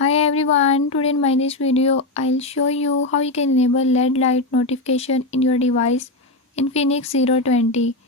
Hi everyone, today in my this video I'll show you how you can enable LED light notification in your device Infinix 020.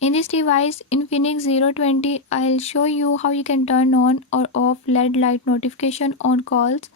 In this device Infinix 020 I'll show you how you can turn on or off LED light notification on calls.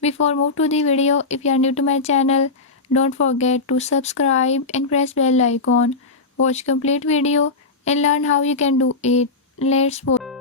Before move to the video, if you are new to my channel, don't forget to subscribe and press bell icon. Watch complete video and learn how you can do it. Let's go.